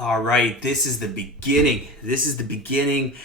All right, this is the beginning. This is the beginning,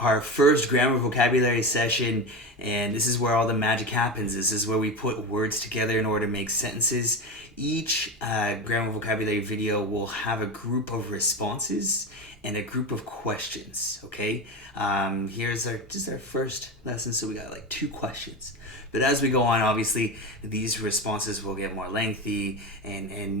our first grammar vocabulary session, and this is where all the magic happens. This is where we put words together in order to make sentences. Each grammar vocabulary video will have a group of responses and a group of questions. Okay, this is our first lesson, so we got like 2 questions. But as we go on, obviously, these responses will get more lengthy and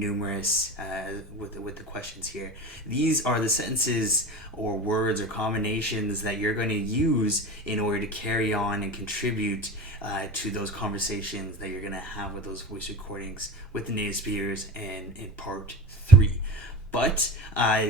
numerous with the questions here. These are the sentences or words or combinations that you're going to use in order to carry on and contribute to those conversations that you're going to have with those voice recordings with the native speakers and in part 3. But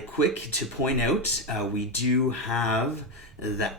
quick to point out, we do have the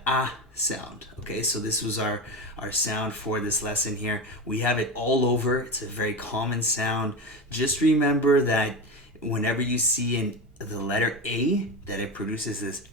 sound. Okay, so this was our sound for this lesson here. We have it all over. It's a very common sound. Just remember that whenever you see the letter A, that it produces this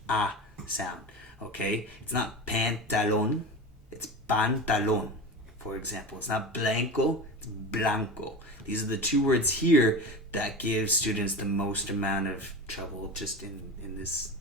sound. Okay, it's not pantalon, it's pantalon, for example. It's not blanco, it's blanco. These are the 2 words here that give students the most amount of trouble just in this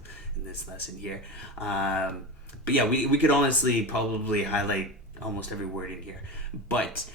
lesson here. But yeah, we could honestly probably highlight almost every word in here. But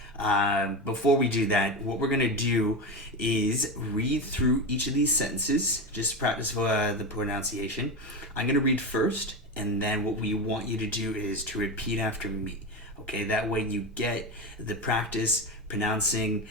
before we do that, what we're going to do is read through each of these sentences, just practice the pronunciation. I'm going to read first, and then what we want you to do is to repeat after me. Okay, that way you get the practice pronouncing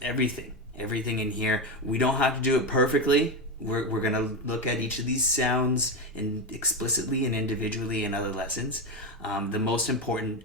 everything in here. We don't have to do it perfectly. We're going to look at each of these sounds explicitly and individually in other lessons. The most important,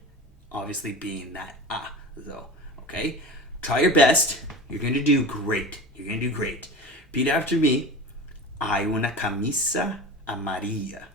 obviously, being that though. Okay? Try your best. You're going to do great. You're going to do great. Repeat after me. Hay una camisa amarilla.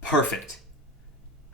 Perfect.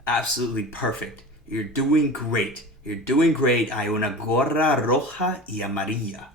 Absolutely perfect. You're doing great. You're doing great. Hay una gorra roja y amarilla.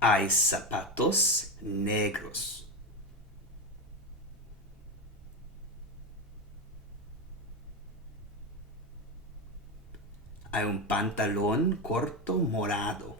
Hay zapatos negros. Hay un pantalón corto morado.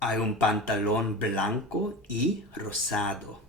Hay un pantalón blanco y rosado.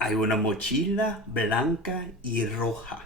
Hay una mochila blanca y roja.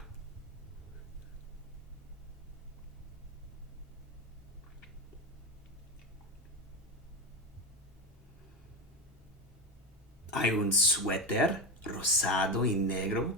Hay un suéter rosado y negro.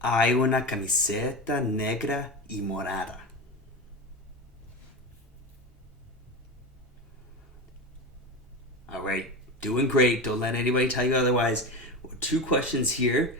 Hay una camiseta negra y morada. All right, doing great. Don't let anybody tell you otherwise. 2 questions here,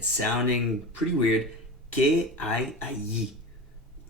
sounding pretty weird. ¿Qué hay allí?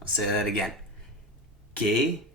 I'll say that again. ¿Qué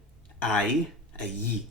hay allí?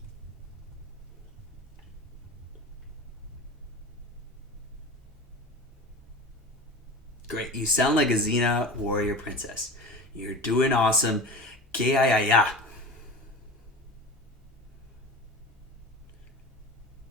Great. You sound like a Xena warrior princess. You're doing awesome. ¿Qué hay allá?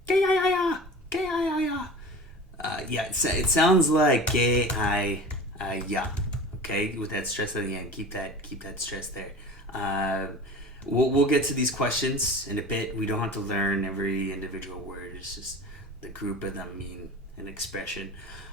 ¿Qué hay allá? ¿Qué hay allá? Yeah, it sounds like ¿qué hay allá? Okay, with that stress at the end. Keep that stress there. We'll get to these questions in a bit. We don't have to learn every individual word. It's just the group of them mean an expression.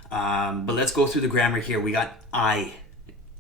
But let's go through the grammar here. We got I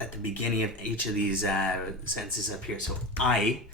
at the beginning of each of these sentences up here. So I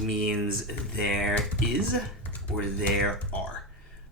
means there is or there are.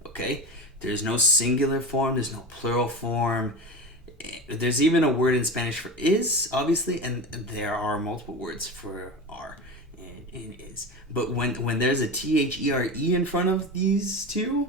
Okay? There's no singular form. There's no plural form. There's even a word in Spanish for is, obviously, and there are multiple words for are and is. But when there's a THERE in front of these 2,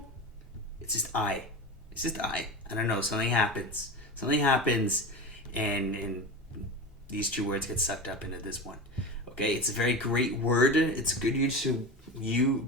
it's just I. It's just I don't know, something happens, and these two words get sucked up into this one. Okay, it's a very great word. It's a good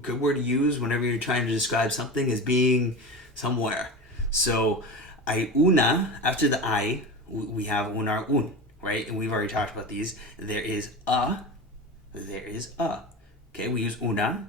good word to use whenever you're trying to describe something as being somewhere. So, hay una, after the I, we have una or un, right? And we've already talked about these. There is a. Okay, we use una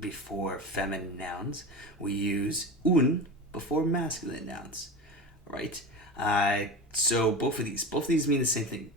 before feminine nouns. We use un before masculine nouns, right? So both of these mean the same thing.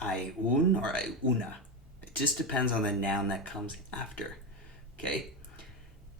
Hay un or hay una. It just depends on the noun that comes after. Okay?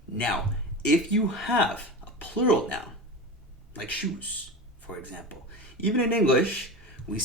Now, if you have a plural noun, like shoes, for example, even in English, we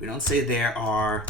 don't say there are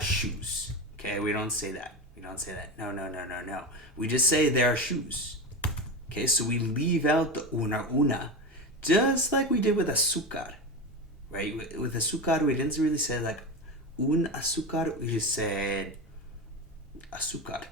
shoes. Okay? We don't say that. No. We just say there are shoes. Okay? So we leave out the una, just like we did with azúcar. Right? With azúcar, we didn't really say like un azúcar, we just said azúcar,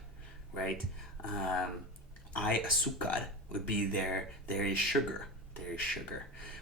right? Hay azúcar would be there is sugar.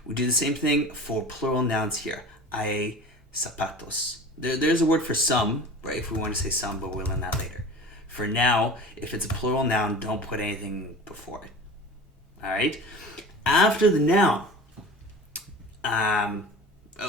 We do the same thing for plural nouns here. Hay zapatos. There's a word for some, right? If we want to say some, but we'll learn that later. For now, if it's a plural noun, don't put anything before it. All right? After the noun,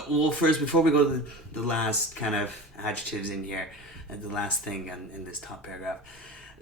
well, first, before we go to the last kind of adjectives in here, the last thing in this top paragraph,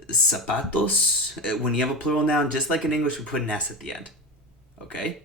zapatos, when you have a plural noun, just like in English, we put an S at the end. Okay?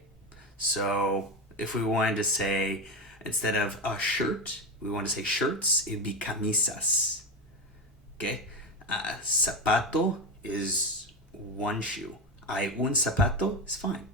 So, if we wanted to say, instead of a shirt, we want to say shirts, it'd be camisas. Okay? Zapato is one shoe. Hay un zapato is fine.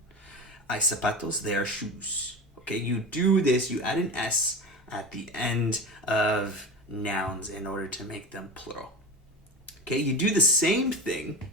Hay zapatos, they are shoes. Okay, you do this, you add an S at the end of nouns in order to make them plural. Okay, you do the same thing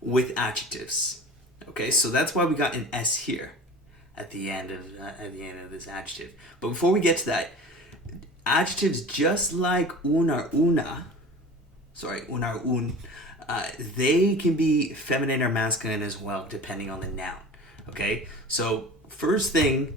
with adjectives. Okay, so that's why we got an S here at the end of this adjective. But before we get to that, adjectives just like un or un, they can be feminine or masculine as well, depending on the noun. Okay, so first thing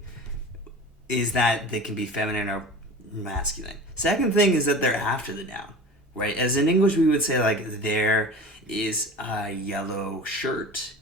is that they can be feminine or masculine. Second thing is that they're after the noun, right? As in English, we would say like, there is a yellow shirt.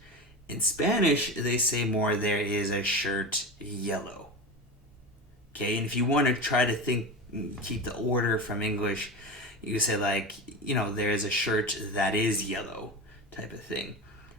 In Spanish, they say more, there is a shirt yellow. Okay, and if you want to try to keep the order from English, you say like, there is a shirt that is yellow type of thing.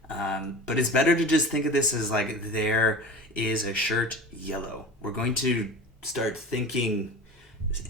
But it's better to just think of this as like, there is a shirt yellow. We're going to start thinking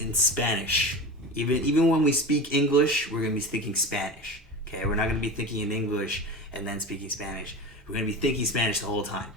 in Spanish. Even when we speak English, we're going to be thinking Spanish. Okay, we're not going to be thinking in English and then speaking Spanish. We're going to be thinking Spanish the whole time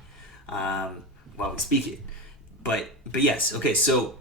while we speak it. But yes, okay, so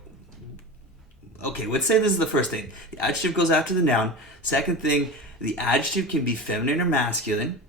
let's say this is the first thing. The adjective goes after the noun. Second thing, the adjective can be feminine or masculine.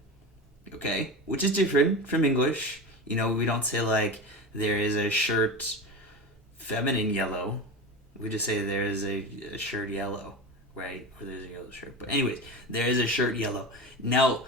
Okay, which is different from English. We don't say like, there is a shirt feminine yellow. We just say there is a shirt yellow, right? Or there's a yellow shirt. But anyways, there is a shirt yellow. Now,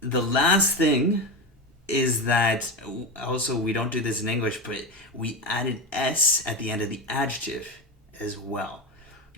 the last thing is that, also we don't do this in English, but we add an S at the end of the adjective as well.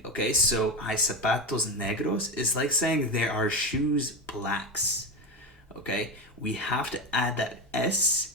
Okay, so hay zapatos negros is like saying there are shoes blacks. Okay, we have to add that S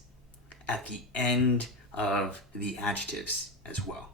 at the end of the adjectives as well.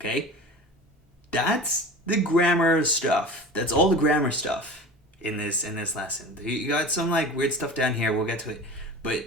Okay, that's the grammar stuff. That's all the grammar stuff in this lesson. You got some like weird stuff down here. We'll get to it, but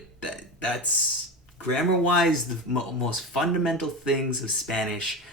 that's grammar-wise the most fundamental things of Spanish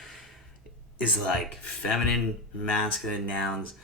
is like feminine, masculine nouns,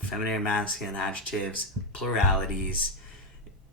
feminine, masculine adjectives, pluralities,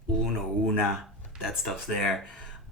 uno, una, that stuff there.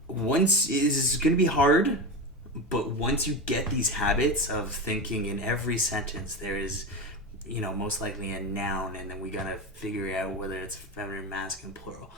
Once is going to be hard, but once you get these habits of thinking in every sentence, there is, most likely a noun, and then we got to figure out whether it's feminine, masculine, plural.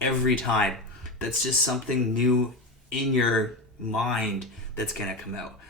Every time, that's just something new in your mind that's going to come out.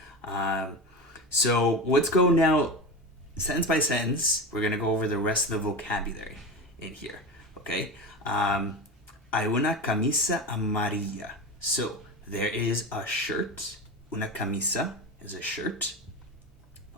So let's go now, sentence by sentence. We're going to go over the rest of the vocabulary in here, okay? Hay una camisa amarilla. So there is a shirt. Una camisa is a shirt.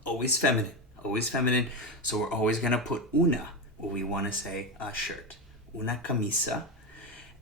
always feminine, always feminine. So we're always gonna put una when we want to say a shirt. Una camisa.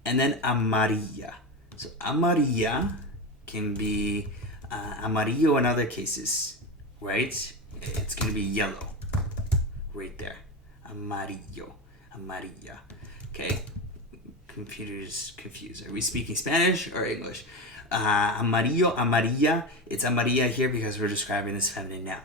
And then amarilla. So amarilla can be amarillo in other cases, right? It's gonna be yellow, right there. Amarillo, amarilla. Okay, computers confused. Are we speaking Spanish or English? Amarillo, amarilla. It's amarilla here because we're describing this feminine noun.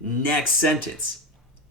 Next sentence.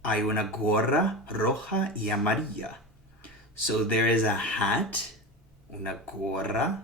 Hay una gorra roja y amarilla. So there is a hat, una gorra,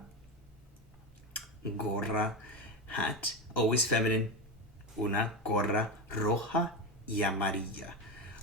hat, always feminine, una gorra roja y amarilla.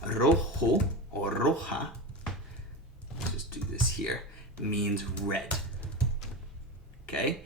Rojo or roja, let's just do this here, means red. Okay?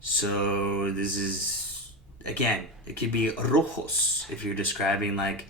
So this is, again, it could be rojos if you're describing like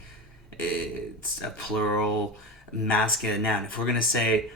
it's a plural masculine noun. If we're going to say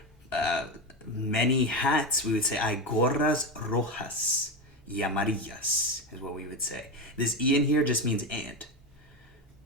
many hats, we would say hay gorras rojas y amarillas is what we would say. This E in here just means and.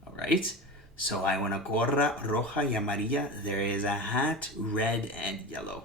All right? So hay una gorra roja y amarilla. There is a hat, red and yellow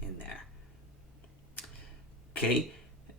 in there. Okay?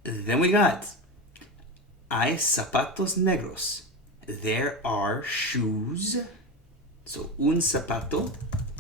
Then we got hay zapatos negros. There are shoes. So un zapato,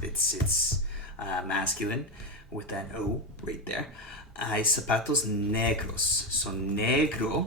it's masculine with that O right there. Hay zapatos negros. So negro,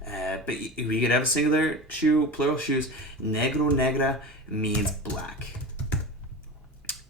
but we could have a singular shoe, plural shoes. Negro, negra means black.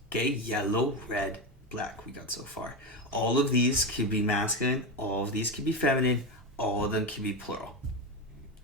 Okay, yellow, red, black we got so far. All of these could be masculine, all of these could be feminine, all of them can be plural.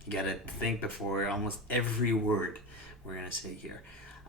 You gotta think before almost every word we're gonna say here.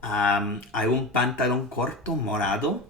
Hay un pantalón corto morado.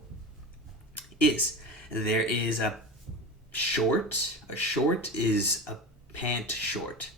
There is a short. A short is a pant short,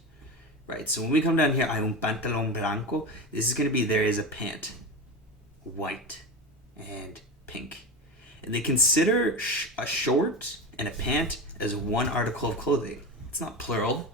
right? So when we come down here, hay un pantalón blanco. This is gonna be there is a pant, white and pink. And they consider a short and a pant as one article of clothing. It's not plural,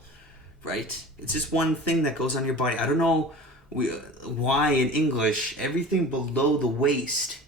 right? It's just one thing that goes on your body. I don't know why in English everything below the waist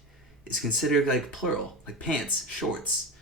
is considered like plural, like pants, shorts,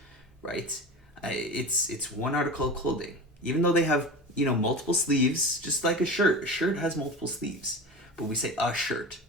right? It's one article of clothing, even though they have multiple sleeves, just like a shirt. A shirt has multiple sleeves, but we say a shirt.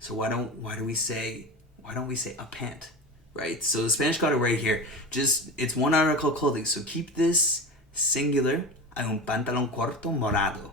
So why don't we say a pant, right? So the Spanish got it right here. It's one article of clothing. So keep this singular. Hay un pantalón corto morado.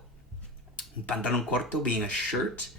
Un pantalón corto being a shirt,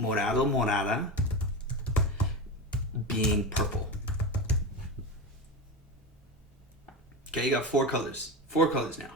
morado, morada being purple. Okay, you got four colors. Four colors now.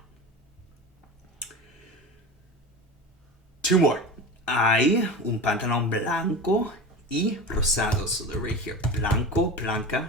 Two more. Hay un pantalón blanco y rosado. So they're right here. Blanco, blanca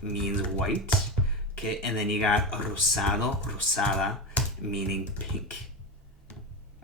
means white. Okay, and then you got rosado, rosada meaning pink.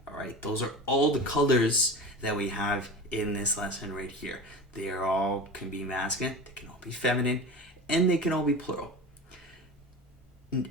All right, those are all the colors that we have in this lesson right here. They all can be masculine, they can all be feminine, and they can all be plural.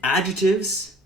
Adjectives,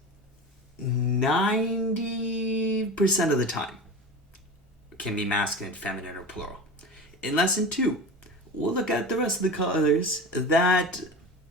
90% of the time, can be masculine, feminine, or plural. In lesson 2, we'll look at the rest of the colors that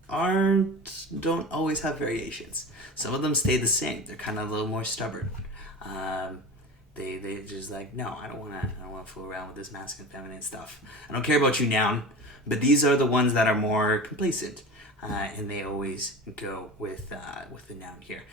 don't always have variations. Some of them stay the same. They're kind of a little more stubborn. They just like, no, I don't want to fool around with this masculine, feminine stuff. I don't care about you, noun. But these are the ones that are more complacent, and they always go with the noun here.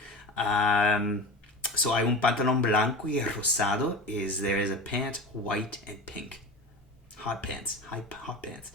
So hay un pantalón blanco y rosado there is a pant, white and pink. Hot pants. Hot pants.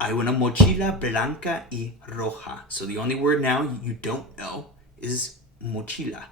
Hay una mochila blanca y roja. So the only word now you don't know is mochila.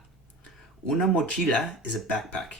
Una mochila is a backpack.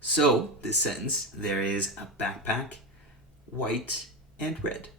So this sentence, there is a backpack, white and red.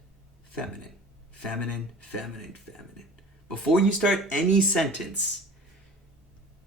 Feminine. Feminine, feminine, feminine. Before you start any sentence,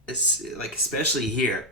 like especially here,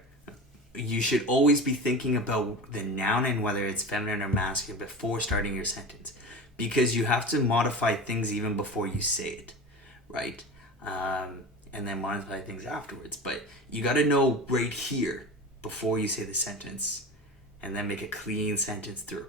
you should always be thinking about the noun and whether it's feminine or masculine before starting your sentence, because you have to modify things even before you say it, right? and then modify things afterwards. But you got to know right here before you say the sentence, and then make a clean sentence through.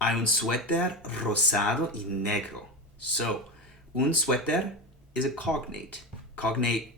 Hay un suéter rosado y negro. So, un suéter is a cognate. Cognate,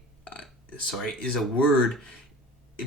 is a word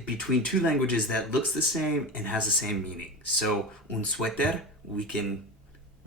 between two languages that looks the same and has the same meaning. So, un suéter, we can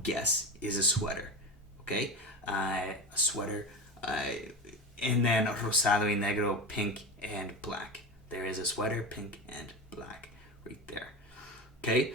guess, is a sweater. Okay? A sweater. And then rosado y negro, pink and black. There is a sweater, pink and black, right there. Okay?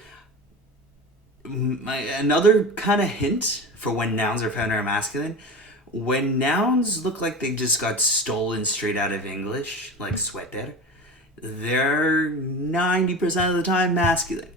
Another kind of hint for when nouns are feminine or masculine, when nouns look like they just got stolen straight out of English, like sweater, they're 90% of the time masculine.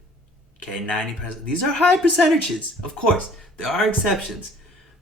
Okay, 90%. These are high percentages, of course. There are exceptions,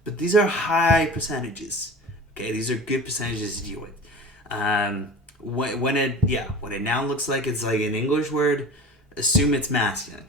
but these are high percentages. Okay, these are good percentages to deal with. When a noun looks like it's like an English word, assume it's masculine.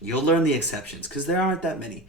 You'll learn the exceptions because there aren't that many.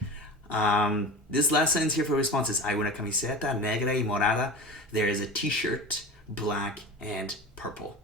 This last sentence here for response is hay una camiseta negra y morada. There is a t-shirt, black and purple.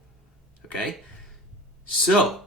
Okay? So,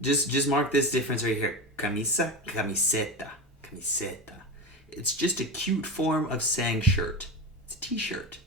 just mark this difference right here. Camisa, camiseta, camiseta. It's just a cute form of saying shirt. It's a t-shirt.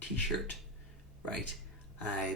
T-shirt. Right?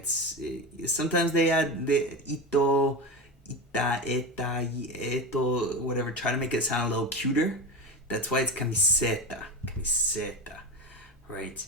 Sometimes they add the ito, ita, eta, eto, whatever, try to make it sound a little cuter. That's why it's camiseta, camiseta, right?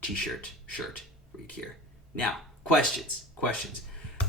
T-shirt, shirt, right here. Now, questions.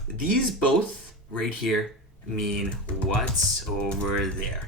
These both right here mean what's over there,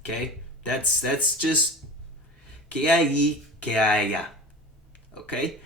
okay? That's just que hay allá, okay?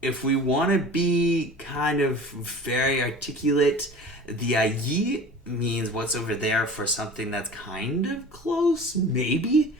If we want to be kind of very articulate, the allí means what's over there for something that's kind of close, maybe.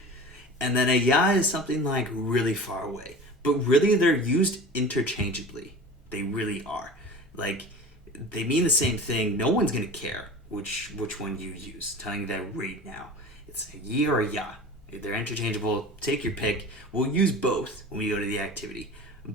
And then allá is something like really far away. But really, they're used interchangeably. They really are. Like, they mean the same thing. No one's going to care which one you use. I'm telling you that right now. It's allí or allá. They're interchangeable. Take your pick. We'll use both when we go to the activity.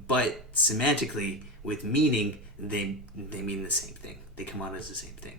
But semantically, with meaning, they mean the same thing. They come out as the same thing.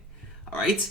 All right?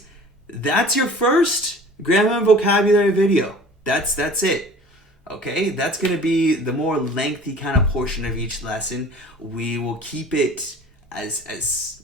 That's your first grammar and vocabulary video. That's it. Okay? That's going to be the more lengthy kind of portion of each lesson. We will keep it as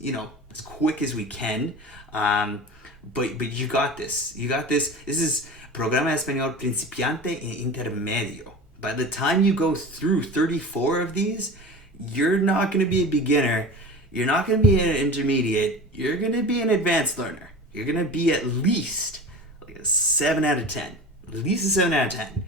quick as we can. But you got this. You got this. This is Programa Español Principiante e Intermedio. By the time you go through 34 of these, you're not going to be a beginner. You're not going to be an intermediate. You're going to be an advanced learner. You're going to be at least like a 7 out of 10. At least a 7 out of 10.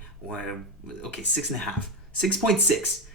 Okay, 6.5. 6.6.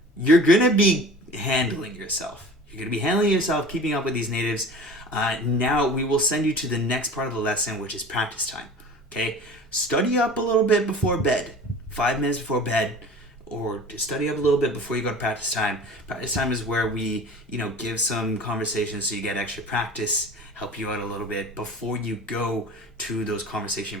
You're going to be handling yourself. You're going to be handling yourself, keeping up with these natives. Now we will send you to the next part of the lesson, which is practice time. Okay? Study up a little bit before bed. 5 minutes before bed, or to study up a little bit before you go to practice time. Practice time is where we, give some conversations so you get extra practice, help you out a little bit before you go to those conversation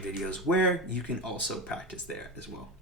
videos where you can also practice there as well.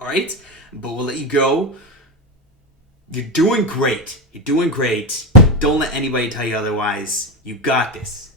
All right, but we'll let you go. You're doing great. Don't let anybody tell you otherwise. You got this.